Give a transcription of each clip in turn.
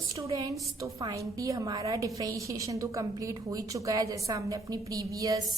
Students, तो finally हमारा differentiation तो कंप्लीट हो ही चुका है। जैसा हमने अपनी प्रीवियस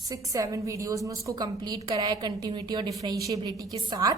6-7 वीडियोस में उसको कंप्लीट करा है कंटिन्यूटी और डिफरेंशिएबिलिटी के साथ।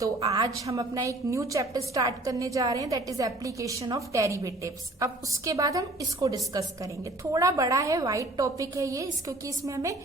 तो आज हम अपना एक न्यू चैप्टर स्टार्ट करने जा रहे हैं, that is application of derivatives. अब उसके बाद हम इसको डिस्कस करेंगे। थोड़ा बड़ा है, वाइड टॉपिक है ये, क्योंकि इसमें हमें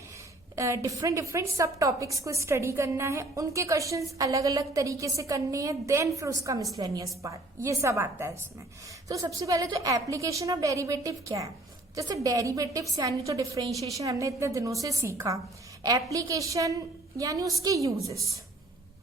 डिफरेंट सब टॉपिक्स को स्टडी करना है, उनके क्वेश्चंस अलग अलग तरीके से करने हैं, देन फिर उसका मिसलेनियस पार्ट, ये सब आता है इसमें। तो सबसे पहले तो एप्लीकेशन ऑफ डेरिवेटिव क्या है। जैसे डेरिवेटिव्स यानी जो डिफरेंशिएशन हमने इतने दिनों से सीखा, एप्लीकेशन यानी उसके यूजेस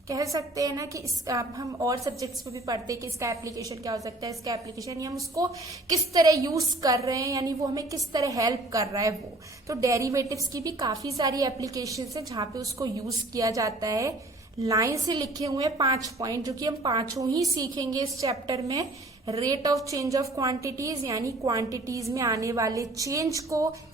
कह सकते हैं ना कि अब हम और सब्जेक्ट्स में भी पढ़ते हैं कि इसका एप्लीकेशन क्या हो सकता है, इसका एप्लीकेशन यानी हम उसको किस तरह यूज कर रहे हैं, यानी वो हमें किस तरह हेल्प कर रहा है वो। तो डेरिवेटिव्स की भी काफी सारी एप्लीकेशन है जहां पे उसको यूज किया जाता है। लाइन से लिखे हुए 5 पॉइंट जो कि हम पांचों ही सीखेंगे इस चैप्टर में। Rate of change of quantities यानी क्वांटिटीज में आने वाले चेंज को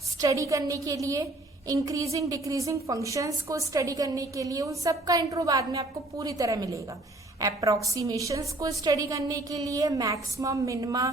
स्टडी करने के लिए, इंक्रीजिंग डिक्रीजिंग फंक्शंस को स्टडी करने के लिए, उन सब का इंट्रो बाद में आपको पूरी तरह मिलेगा। अप्रोक्सीमेशंस को स्टडी करने के लिए, मैक्सिमम मिनिमा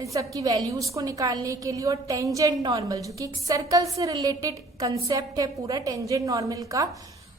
इन सब की वैल्यूज को निकालने के लिए, और टेंजेंट नॉर्मल जो कि एक सर्कल से रिलेटेड कंसेप्ट है पूरा टेंजेंट नॉर्मल का,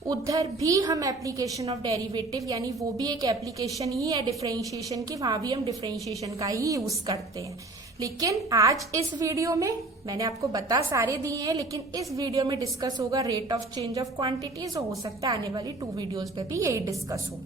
उधर भी हम एप्लीकेशन ऑफ डेरिवेटिव यानी वो भी एक एप्लीकेशन ही है डिफरेंशिएशन की, वहां भी हम डिफरेंशिएशन का ही यूज करते हैं। लेकिन आज इस वीडियो में मैंने आपको बता सारे दिए हैं, लेकिन इस वीडियो में डिस्कस होगा rate of change of quantities. हो सकता है आने वाली 2 वीडियोस में भी यही डिस्कस हो,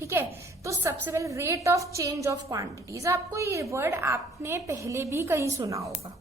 ठीक है। तो सबसे पहले rate of change of quantities, आपको ये वर्ड आपने पहले भी कहीं सुना होगा,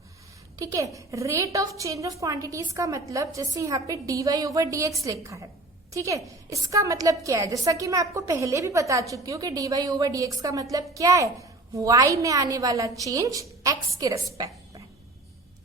ठीक है। Rate of change of quantities का मतलब, जैसे यहाँ पे dy/dx लिखा है, ठीक है, इसका मतलब क्या है। जैसा कि मैं आपको पहले भी बता चुकी हूँ कि dy/dx का मतलब क्या है, y में आने वाला चेंज x के रिस्पेक्ट में,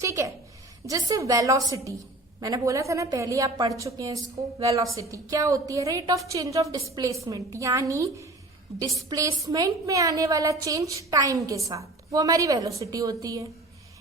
ठीक है। जैसे वेलोसिटी मैंने बोला था ना, पहले आप पढ़ चुके हैं इसको। वेलोसिटी क्या होती है, rate of change of displacement, यानी डिस्प्लेसमेंट में आने वाला चेंज टाइम के साथ, वो हमारी वेलोसिटी होती है।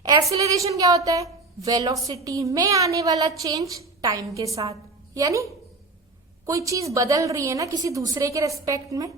एक्सीलरेशन क्या होता है, वेलोसिटी में आने वाला चेंज टाइम के साथ, यानी कोई चीज बदल रही है ना किसी दूसरे के रेस्पेक्ट में।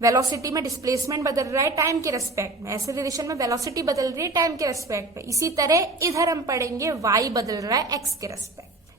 वेलोसिटी में डिस्प्लेसमेंट बदल रहा है टाइम के रेस्पेक्ट में, एक्सीलरेशन में वेलोसिटी बदल रही है टाइम के रेस्पेक्ट में। इसी तरह इधर हम पढ़ेंगे y बदल रहा है x के रेस्पेक्ट में।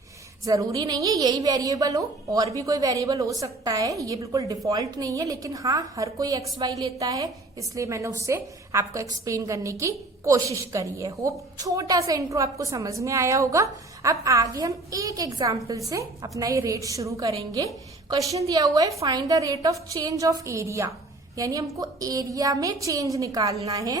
जरूरी नहीं है यही वेरिएबल हो, और भी कोई वेरिएबल हो सकता है, ये बिल्कुल डिफॉल्ट नहीं है, लेकिन हाँ हर कोई XY लेता है, इसलिए मैंने उससे आपको एक्सप्लेन करने की कोशिश करी है। होप छोटा सा इंट्रो आपको समझ में आया होगा। अब आगे हम एक एग्जाम्पल से अपना ये रेट शुरू करेंगे। क्वेश्चन दिया हुआ है, find the rate of change of area, यानी हमको एरिया में चेंज निकालना है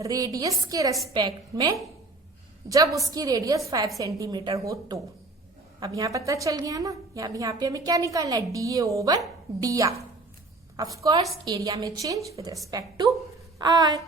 रेडियस के रेस्पेक्ट में, जब उसकी रेडियस 5 सेंटीमीटर हो तो। अब यहां पता चल गया ना, यहाँ पे हमें क्या निकालना है, dA/dr। ऑफ कोर्स एरिया में change with respect to r।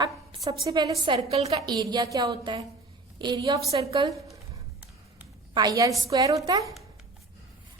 अब सबसे पहले सर्कल का एरिया क्या होता है, एरिया ऑफ सर्कल πr² होता है।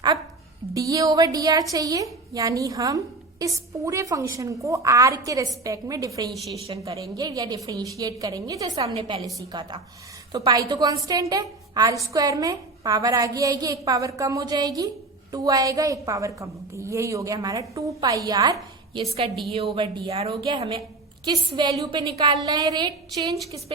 अब dA/dr चाहिए, यानी हम इस पूरे फंक्शन को r के रेस्पेक्ट में डिफरेंशिएशन करेंगे या डिफरेंशिएट करेंगे, जैसा हमने पहले सीखा था। तो पाई तो कांस्टेंट है, r² में पावर आगे आएगी, एक पावर कम हो जाएगी, 2 आएगा, एक पावर कम होगी, यही हो गया हमारा 2πr। ये इसका dA/dr हो गया। हमें किस वैल्यू पे निकालना है रेट चेंज, किस पे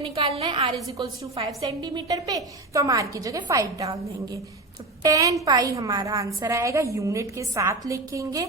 निकालना है, r = 5 सेंटीमीटर पे, तो हम r की जगह 5 डाल देंगे, तो 10 पाई हमारा आंसर आएगा। यूनिट के साथ लिखेंगे,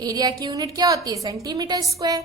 एरिया की यूनिट क्या होती है, सेंटीमीटर स्क्वायर,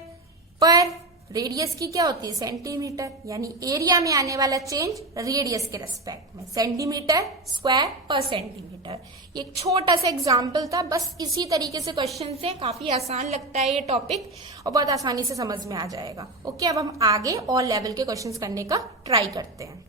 पर रेडियस की क्या होती है, सेंटीमीटर, यानी एरिया में आने वाला चेंज रेडियस के रेस्पेक्ट में, सेंटीमीटर स्क्वायर पर सेंटीमीटर। एक छोटा सा एग्जांपल था, बस इसी तरीके से क्वेश्चन से, काफी आसान लगता है ये टॉपिक और बहुत आसानी से समझ में आ जाएगा। ओके, अब हम आगे और लेवल के क्वेश्चंस करने का ट्राई करते हैं।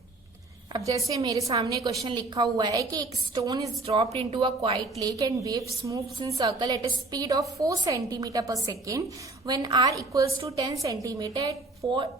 अब जैसे मेरे सामने क्वेश्चन लिखा हुआ है कि एक stone is dropped into a quite lake and waves moves in circle at a speed of 4 centimetre per second when r = 10 centimetre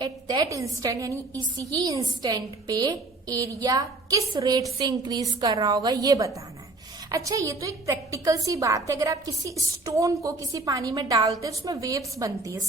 at that instant, यानी इसी ही इंस्टेंट पे एरिया किस रेट से इंक्रीज कर रहा होगा, ये बताना है। अच्छा, ये तो एक प्रैक्टिकल सी बात है। अगर आप किसी स्टोन को किसी पानी में डालते हैं, उसमें वेव्स बनती है,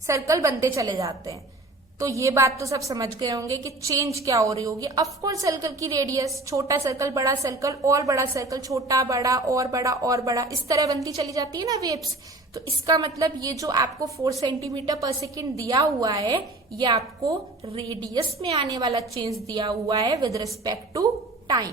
सर्कल बनते चले जाते हैं, तो ये बात तो सब समझ गए होंगे कि चेंज क्या हो रही होगी। ऑफ कोर्स सर्कल की रेडियस, छोटा सर्कल बड़ा सर्कल और बड़ा सर्कल, छोटा बड़ा और बड़ा और बड़ा, इस तरह बनती चली जाती है ना वेव्स। तो इसका मतलब ये जो आपको 4 सेंटीमीटर पर सेकेंड दिया हुआ है, ये आपको रेडियस में आने वाला चेंज दिया हुआ है विद रिस्पेक्ट टू टाइम।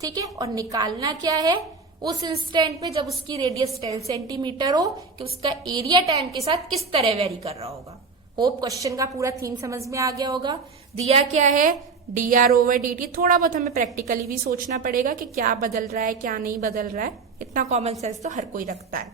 ठीक है, और निकालना क्या है उस इंस्टेंट में जब उसकी रेडियस 10 सेंटीमीटर हो, कि उसका एरिया टाइम के साथ किस तरह वेरी कर रहा होगा। होप क्वेश्चन का पूरा थीम समझ में आ गया होगा। दिया क्या है, dr/dt। थोड़ा बहुत हमें प्रैक्टिकली भी सोचना पड़ेगा कि क्या बदल रहा है क्या नहीं बदल रहा है, इतना कॉमन सेंस तो हर कोई रखता है।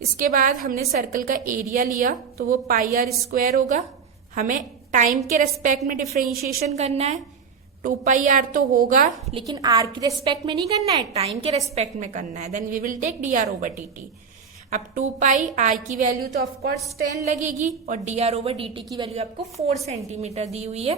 इसके बाद हमने सर्कल का एरिया लिया तो वो πr² होगा। हमें टाइम के रेस्पेक्ट में डिफरेंशिएशन करना है, 2πr तो होगा लेकिन r के रेस्पेक्ट में नहीं करना है, टाइम के रेस्पेक्ट में करना है। Then we will take dr/dt। अब 2π r की वैल्यू तो ऑफकोर्स 10 लगेगी और dr/dt की वैल्यू आपको 4 सेंटीमीटर दी हुई है,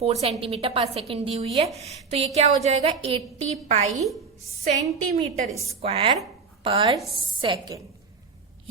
4 सेंटीमीटर पर सेकेंड दी हुई है। तो ये क्या हो जाएगा 80π सेंटीमीटर स्क्वायर पर सेकेंड।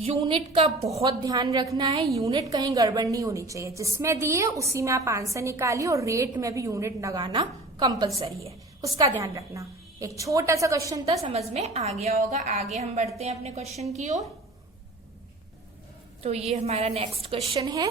यूनिट का बहुत ध्यान रखना है, यूनिट कहीं गड़बड़ नहीं होनी चाहिए, जिसमें दिए उसी में आप आंसर निकालिए और रेट में भी यूनिट लगाना कंपलसरी है, उसका ध्यान रखना। एक छोटा सा क्वेश्चन था, समझ में आ गया होगा। आगे हम बढ़ते हैं अपने क्वेश्चन की ओर। तो ये हमारा नेक्स्ट क्वेश्चन है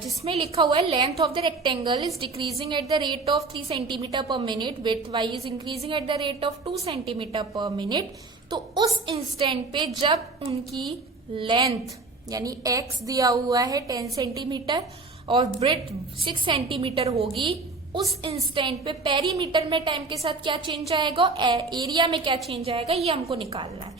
जिसमें लिखा हुआ है length of the rectangle is decreasing at the rate of 3 centimetre per minute, width Y is increasing at the rate of 2 centimetre per minute. तो उस इंस्टेंट पे जब उनकी लेंथ यानी x दिया हुआ है 10 सेंटीमीटर और ब्रेथ 6 सेंटीमीटर होगी, उस इंस्टेंट पे पेरीमीटर में टाइम के साथ क्या चेंज आएगा, एरिया में क्या चेंज आएगा, ये हमको निकालना है।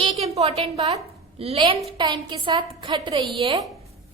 एक इंपॉर्टेंट बात, लेंथ टाइम के साथ घट रही है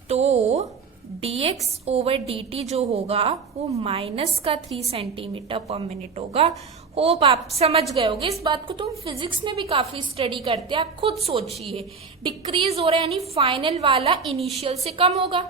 तो dx/dt जो होगा वो -3 सेंटीमीटर पर मिनट होगा। होप आप समझ गए होगे इस बात को, तुम फिजिक्स में भी काफी स्टडी करते हैं। आप खुद सोचिए, डिक्रीज हो रहा है यानी फाइनल वाला इनिशियल से कम होगा,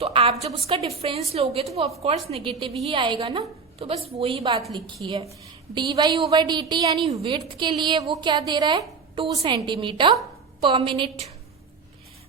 तो आप जब उसका डिफरेंस लोगे तो वो ऑफकोर्स नेगेटिव ही आएगा ना। तो बस वही बात लिखी है। dy/dt यानी विड्थ के लिए वो क्या दे रहा है 2 सेंटीमीटर पर मिनट।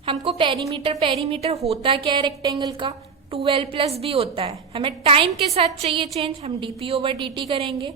हमको पेरीमीटर होता क्या है रेक्टेंगल का, 2l + b होता है। हमें टाइम के साथ चाहिए चेंज, हम dp/dt करेंगे,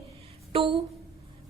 2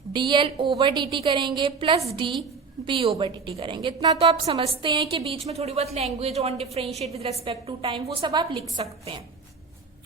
dl/dt करेंगे प्लस db/dt करेंगे। इतना तो आप समझते हैं कि बीच में थोड़ी बहुत language on differentiate with respect to time वो सब आप लिख सकते हैं,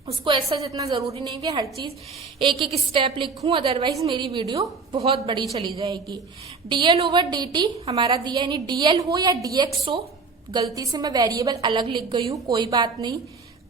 उसको ऐसा जितना जरूरी नहीं कि हर चीज एक एक स्टेप लिखूं, अदरवाइज मेरी वीडियो बहुत बड़ी चली जाएगी। dl/dt हमारा दिया, यानी dl हो या dx हो, गलती से मैं वेरिएबल अलग लिख गई हूं, कोई बात नहीं,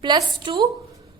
+2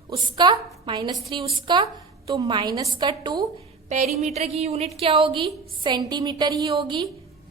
उसका -3 उसका, तो -2। पेरीमीटर की यूनिट क्या होगी, सेंटीमीटर ही होगी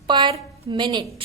पर मिनट।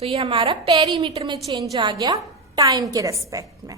तो ये हमारा पेरीमीटर में चेंज आ गया टाइम के रेस्पेक्ट में।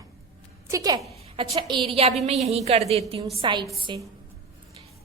ठीक है, अच्छा एरिया भी मैं यहीं कर देती हूं साइड से,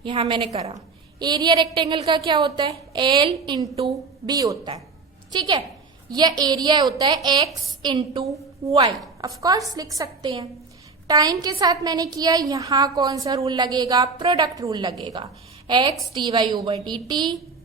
यहां मैंने करा। एरिया रेक्टेंगल का क्या होता है, L × B होता है। ठीक है, यह एरिया होता है x × y, ऑफकोर्स लिख सकते हैं। टाइम के साथ मैंने किया, यहां कौन सा रूल लगेगा, प्रोडक्ट रूल लगेगा, x dy/dt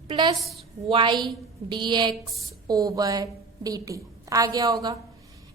plus y dx/dt आ गया होगा।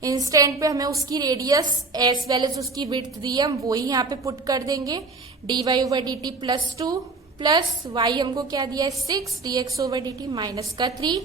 इंस्टेंट पे हमें उसकी रेडियस एज वेल एज उसकी विड्थ दी है, हम वही यहाँ पे पुट कर देंगे, dy/dt +2 प्लस y हमको क्या दिया है 6 dx/dt -3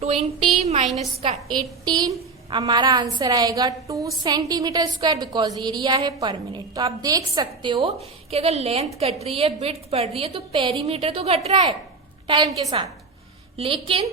20 -18, हमारा आंसर आएगा 2 सेंटीमीटर स्क्वायर, बिकॉज एरिया है पर मिनट। तो आप देख सकते हो कि अगर लेंथ घट रही है, विड्थ बढ़ रही है, तो पेरीमीटर तो घट रहा है टाइम के साथ, लेकिन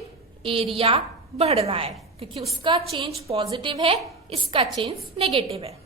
एरिया बढ़ रहा है क्योंकि उसका चेंज पॉजिटिव है, इसका चेंज नेगेटिव है।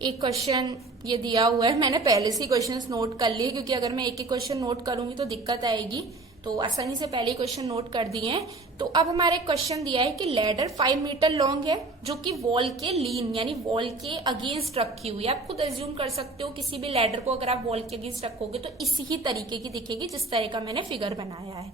एक क्वेश्चन ये दिया हुआ है, मैंने पहले से क्वेश्चंस नोट कर लिए क्योंकि अगर मैं एक एक क्वेश्चन नोट करूंगी तो दिक्कत आएगी, तो आसानी से पहले क्वेश्चन नोट कर दिए हैं। तो अब हमारे क्वेश्चन दिया है कि लैडर 5 मीटर लॉन्ग है जो कि वॉल के लीन यानी वॉल के अगेंस्ट रखी हुई है। आप खुद एज्यूम कर सकते हो किसी भी लैडर को अगर आप वॉल के अगेंस्ट रखोगे तो इसी ही तरीके की दिखेगी जिस तरह का मैंने फिगर बनाया है।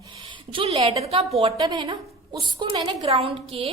जो लैडर का बॉटम है ना, उसको मैंने ग्राउंड के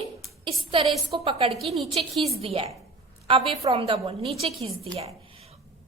इस तरह इसको पकड़ के नीचे खींच दिया है, अवे फ्रॉम द वॉल नीचे खींच दिया है।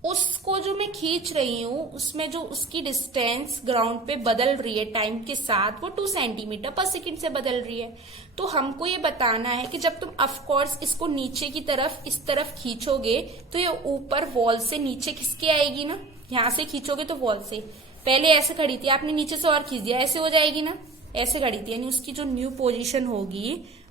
उसको जो मैं खींच रही हूं उसमें जो उसकी डिस्टेंस ग्राउंड पे बदल रही है टाइम के साथ, वो 2 सेंटीमीटर पर सेकेंड से बदल रही है। तो हमको ये बताना है कि जब तुम ऑफ कोर्स इसको नीचे की तरफ इस तरफ खींचोगे तो ये ऊपर वॉल से नीचे खिसके आएगी ना, यहां से खींचोगे तो वॉल से, पहले ऐसे खड़ी थी आपने नीचे से और खींच दिया, ऐसे हो जाएगी ना, ऐसे खड़ी थी, यानी उसकी जो न्यू पोजीशन होगी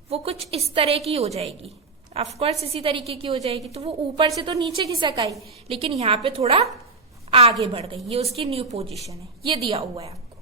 वो कुछ इस तरह की हो जाएगी, ऑफकोर्स इसी तरीके की हो जाएगी। तो वो ऊपर से तो नीचे खिसक आई लेकिन यहाँ पे थोड़ा आगे बढ़ गई, ये उसकी न्यू पोजीशन है, ये दिया हुआ है आपको।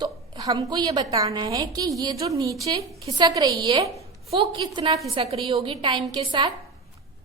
तो हमको ये बताना है कि ये जो नीचे खिसक रही है वो कितना खिसक रही होगी टाइम के साथ,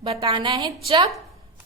बताना है जब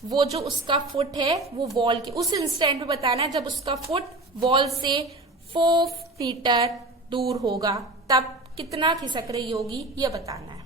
वो जो उसका फुट है वो वॉल के उस इंस्टेंट पे बताना है जब उसका फुट वॉल से 4 मीटर दूर होगा तब कितना खिसक रही होगी ये बताना है।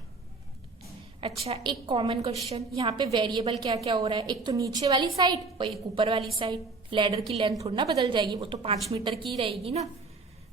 अच्छा, एक कॉमन क्वेश्चन, यहाँ पे वेरिएबल क्या क्या हो रहा है, एक तो नीचे वाली साइड और एक ऊपर वाली साइड, लैडर की लेंथ थोड़ी ना बदल जाएगी, वो तो 5 मीटर की रहेगी ना।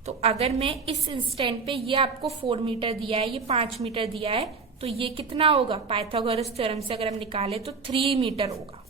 तो अगर मैं इस इंस्टेंट पे ये आपको 4 मीटर दिया है, ये 5 मीटर दिया है, तो ये कितना होगा, पाइथागोरस थ्योरम से अगर हम निकाले तो 3 मीटर होगा।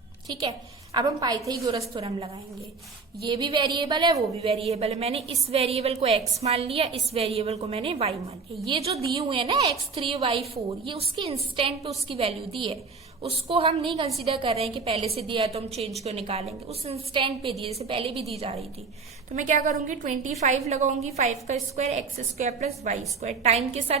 ठीक है, अब हम पाइथागोरस थ्योरम लगाएंगे, ये भी वेरिएबल है वो भी वेरिएबल है, मैंने इस वेरिएबल को x मान लिया, इस वेरिएबल को मैंने y मान लिया। ये जो दिए हुए हैं ना x3 y4, ये उसके इंस्टेंट पे उसकी वैल्यू दी है, उसको हम नहीं कंसीडर कर रहे हैं कि पहले से दिया है तो हम चेंज क्यों निकालेंगे, उस इंस्टेंट पे दिए, जैसे पहले भी दी जा रही थी। तो मैं क्या करूंगी, 25 लगाऊंगी, 5 का square X square plus Y square, time के साथ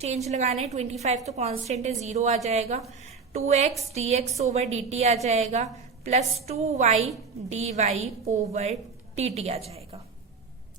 चेंज लगाना है, 25 तो कॉन्स्टेंट है 0 आ जाएगा, 2x dx ओवर dt आ जाएगा, plus 2y dy over dt आ जाएगा।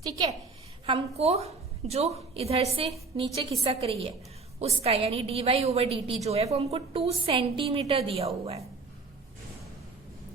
ठीक है, हमको जो इधर से नीचे खिसक रही है उसका यानी dy ओवर dt जो है वो हमको 2 सेंटीमीटर दिया हुआ है,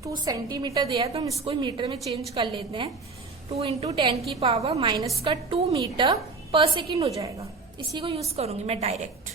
2 सेंटीमीटर दिया है, तो हम इसको मीटर में चेंज कर लेते हैं, 2 इंटू 10 की पावर माइनस का 2 मीटर पर सेकेंड हो जाएगा। इसी को यूज करूंगी मैं डायरेक्ट,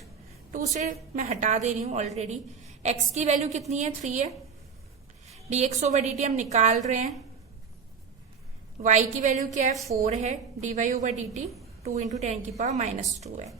2 से मैं हटा दे रही हूं ऑलरेडी। x की वैल्यू कितनी है, 3 है, dx ओवर dt हम निकाल रहे हैं, y की वैल्यू क्या है, 4 है, dy ओवर dt 2 इंटू 10 की पावर माइनस 2 है।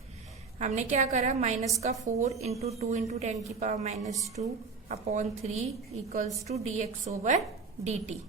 हमने क्या करा, माइनस का 4 इंटू 2 इंटू 10 की power minus 2 upon 3 equals to dx over dt।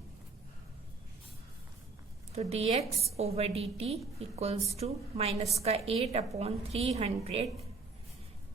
तो dx over dt equals to minus का 8 अपॉन 300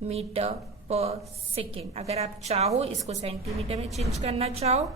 मीटर पर सेकेंड। अगर आप चाहो इसको सेंटीमीटर में चेंज करना चाहो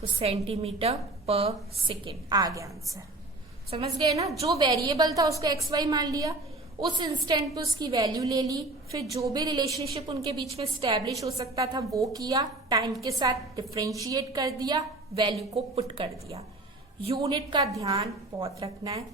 तो सेंटीमीटर पर सेकेंड आ गया आंसर। समझ गए ना, जो वेरिएबल था उसको एक्स वाई मान लिया, उस इंस्टेंट पे उसकी वैल्यू ले ली, फिर जो भी रिलेशनशिप उनके बीच में स्टैब्लिश हो सकता था वो किया, टाइम के साथ डिफरेंशिएट कर दिया, वैल्यू को पुट कर दिया। यूनिट का ध्यान बहुत रखना है।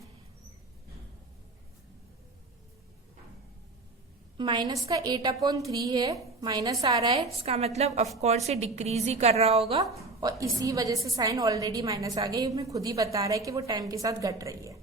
माइनस का 8/3 है, माइनस आ रहा है, इसका मतलब ऑफकोर्स ये डिक्रीज ही कर रहा होगा और इसी वजह से साइन ऑलरेडी माइनस आ गई, हमें खुद ही बता रहा है कि वो टाइम के साथ घट रही है।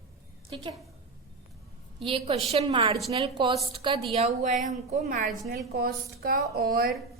ठीक है, ये क्वेश्चन मार्जिनल कॉस्ट का दिया हुआ है हमको, मार्जिनल कॉस्ट का, और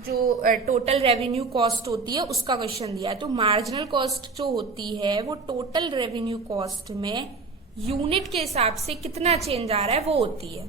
जो टोटल रेवेन्यू कॉस्ट होती है उसका क्वेश्चन दिया है। तो मार्जिनल कॉस्ट जो होती है वो टोटल रेवेन्यू कॉस्ट में यूनिट के हिसाब से कितना चेंज आ रहा है वो होती है।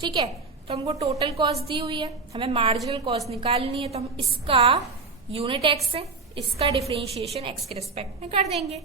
ठीक है, तो हमको टोटल कॉस्ट दी हुई है, हमें मार्जिनल कॉस्ट निकालनी है, तो हम इसका यूनिट एक्स है, इसका डिफरेंशिएशन एक्स के रिस्पेक्ट में कर देंगे।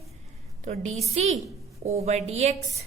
तो dc over dx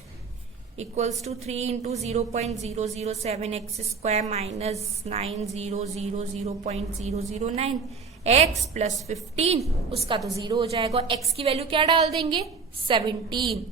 equals to 3 into 0.007 X square minus 9000.009 x plus 15, उसका तो 0 हो जाएगा, x की वैल्यू क्या डाल देंगे, 17।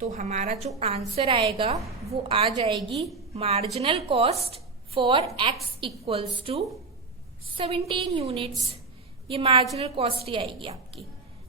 तो हमारा जो आंसर आएगा वो आ जाएगी marginal cost for x equals to 17 units, ये मार्जिनल कॉस्ट ही आएगी आपकी।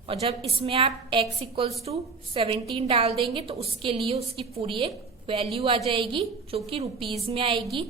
और जब इसमें आप x इक्वल्स टू 17 डाल देंगे तो उसके लिए उसकी पूरी एक वैल्यू आ जाएगी जो कि रुपीज में आएगी।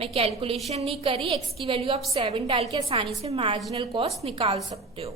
मैं कैलकुलेशन नहीं करी, x की वैल्यू आप 7 डाल के आसानी से मार्जिनल कॉस्ट निकाल सकते हो।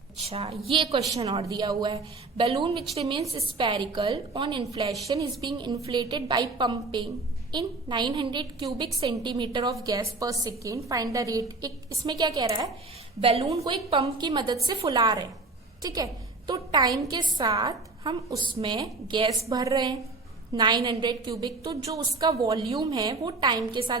अच्छा, ये क्वेश्चन और दिया हुआ है, balloon which remains spherical on inflation is being inflated by pumping in 900 cubic centimetres of gas per second, find the rate. इसमें क्या कह रहा है, बैलून को एक पंप की मदद से फुला रहे हैं। ठीक है, तो टाइम के साथ हम उसमें गैस भर रहे हैं 900 क्यूबिक, तो जो उसका वॉल्यूम है वो टाइम के साथ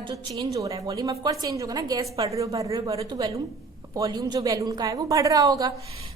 जो चेंज हो रहा है, वॉल्यूम ऑफकोर्स चेंज होगा ना, गैस भर रहे हो तो वॉल्यूम वॉल्यूम जो बैलून का है वो बढ़ रहा होगा,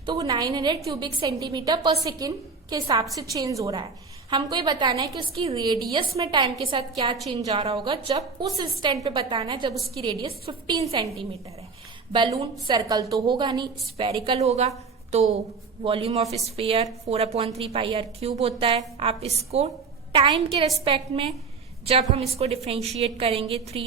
तो वो 900 क्यूबिक सेंटीमीटर पर सेकेंड के हिसाब से चेंज हो रहा है। हमको ये बताना है कि उसकी रेडियस में टाइम के साथ क्या चेंज आ रहा होगा, जब उस इंस्टेंट पे बताना है जब उसकी रेडियस 15 सेंटीमीटर है। बैलून सर्कल तो होगा नहीं, स्फेरिकल होगा, तो volume of sphere 4/3 pi R cube होता है। आप इसको टाइम के रेस्पेक्ट में जब हम इसको डिफ्रेंशिएट करेंगे 3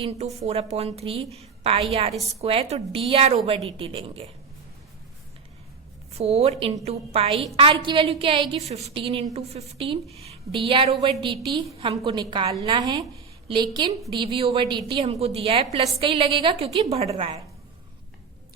इंटू 4/3 पाई आर स्क्वायर, तो D R over D T लेंगे। 4 इंटू पाई आर की वैल्यू क्या आएगी 15 into 15, D R over D T हमको निकालना है, लेकिन डीवी ओवर डी टी हमको दिया है प्लस का ही लगेगा क्योंकि बढ़ रहा है।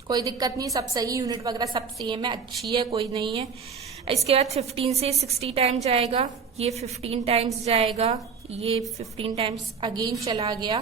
कोई दिक्कत नहीं, सब सही, यूनिट वगैरह सब सेम है, अच्छी है, कोई नहीं है। इसके बाद 15 से 60 टाइम्स जाएगा, ये 15 टाइम्स जाएगा, ये 15 टाइम्स अगेन चला गया,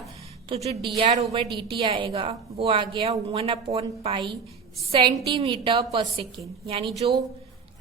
तो जो D R over D T आएगा वो आ गया 1/पाई सेंटीमीटर पर सेकेंड। यानी जो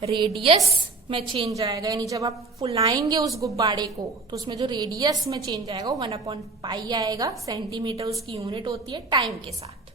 रेडियस में चेंज आएगा, यानी जब आप फुलाएंगे उस गुब्बारे को तो उसमें जो रेडियस में चेंज आएगा वो 1/पाई आएगा। सेंटीमीटर उसकी यूनिट होती है टाइम के साथ।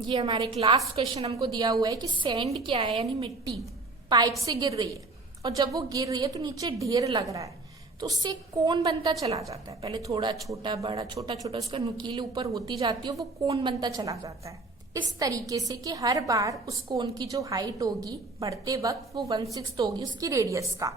ये हमारे क्लास क्वेश्चन हमको दिया हुआ है कि सैंड क्या है, यानी मिट्टी पाइप से गिर रही है, और जब वो गिर रही है तो नीचे ढेर लग रहा है, तो उससे कोन बनता चला जाता है। पहले थोड़ा छोटा, बड़ा, छोटा छोटा, उसका नुकीले ऊपर होती जाती है, वो कोन बनता चला जाता है। इस तरीके से कि हर बार उस कोन की जो हाइट होगी बढ़ते वक्त वो 1/6 होगी उसकी रेडियस का।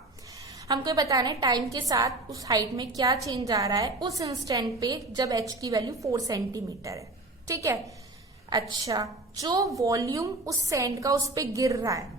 हमको बताना है टाइम के साथ उस हाइट में क्या चेंज आ रहा है उस इंस्टेंट पे जब एच की वैल्यू 4 सेंटीमीटर है। ठीक है, अच्छा, जो वॉल्यूम उस सैंड का उस पे गिर रहा है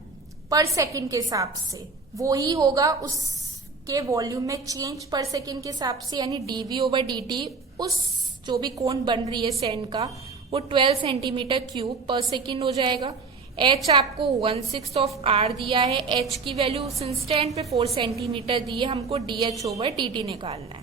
पर सेकंड के हिसाब से, वो ही होगा उसके वॉल्यूम में चेंज पर सेकंड के हिसाब से, यानी डीवी ओवर डी उस जो भी कोन बन रही है सैंड का वो 12 सेंटीमीटर क्यूब पर सेकेंड हो जाएगा। एच आपको 1/6 ऑफ आर दिया है, एच की वैल्यू उस इंस्टेंट पे 4 सेंटीमीटर दी है, हमको D H over D T निकालना है।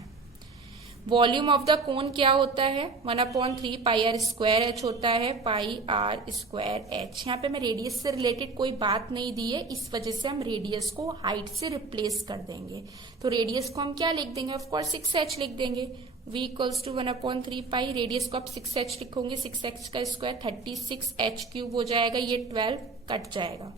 वॉल्यूम ऑफ द कोन क्या होता है 1/3 पाई आर स्क्वायर एच होता है, पाई आर स्क्वायर एच। यहाँ पे मैं रेडियस से रिलेटेड कोई बात नहीं दी है, इस वजह से हम रेडियस को हाइट से रिप्लेस कर देंगे। तो रेडियस को हम क्या लिख देंगे, ऑफकोर्स 6h लिख देंगे। v equals to 1/3 pi, radius को आप 6h लिखोगे, 6x का स्क्वायर 36h क्यूब हो जाएगा, ये 12 कट जाएगा,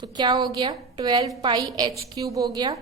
तो क्या हो गया 12 पाई h क्यूब हो गया।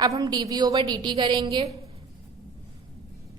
अब हम dv ओवर dt करेंगे,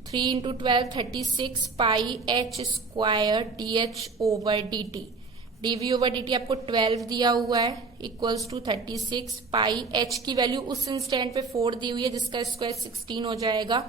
3 इंटू 12 36 पाई h square dh over dt। dv over dt आपको 12 दिया हुआ है इक्वल्स टू 36 पाई h की वैल्यू उस इंस्टेंट पे 4 दी हुई है जिसका स्क्वायर 16 हो जाएगा,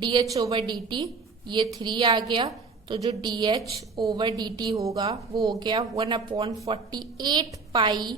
dh ओवर dt ये 3 आ गया, तो जो dh ओवर dt होगा वो हो गया 1/48 पाई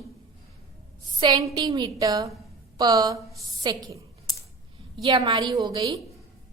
सेंटीमीटर पर सेकेंड। ये हमारी हो गई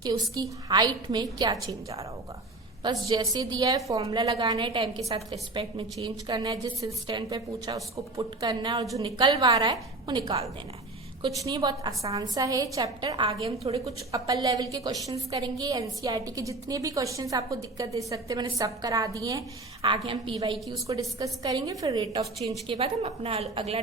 कि उसकी हाइट में क्या चेंज आ रहा होगा। बस जैसे दिया है फॉर्मूला लगाना है, टाइम के साथ रिस्पेक्ट में चेंज करना है, जिस इंस्टेंट पे पूछा उसको पुट करना है और जो निकलवा रहा है वो निकाल देना है। कुछ नहीं, बहुत आसान सा है चैप्टर। आगे हम थोड़े कुछ अपर लेवल के क्वेश्चंस करेंगे, एनसीईआरटी के जितने भी क्वेश्चंस आपको दिक्कत दे सकते हैं मैंने सब करा दिए हैं। आगे हम पीवाईक्यूज को डिस्कस करेंगे, फिर रेट ऑफ चेंज के बाद हम अपना अगला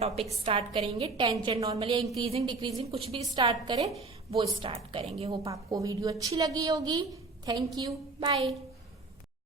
टॉपिक स्टार्ट करेंगे, टेंजेंट नॉर्मल या इंक्रीजिंग डिक्रीजिंग कुछ भी स्टार्ट करें वो स्टार्ट करेंगे। होप आपको वीडियो अच्छी लगी होगी। Thank you, bye.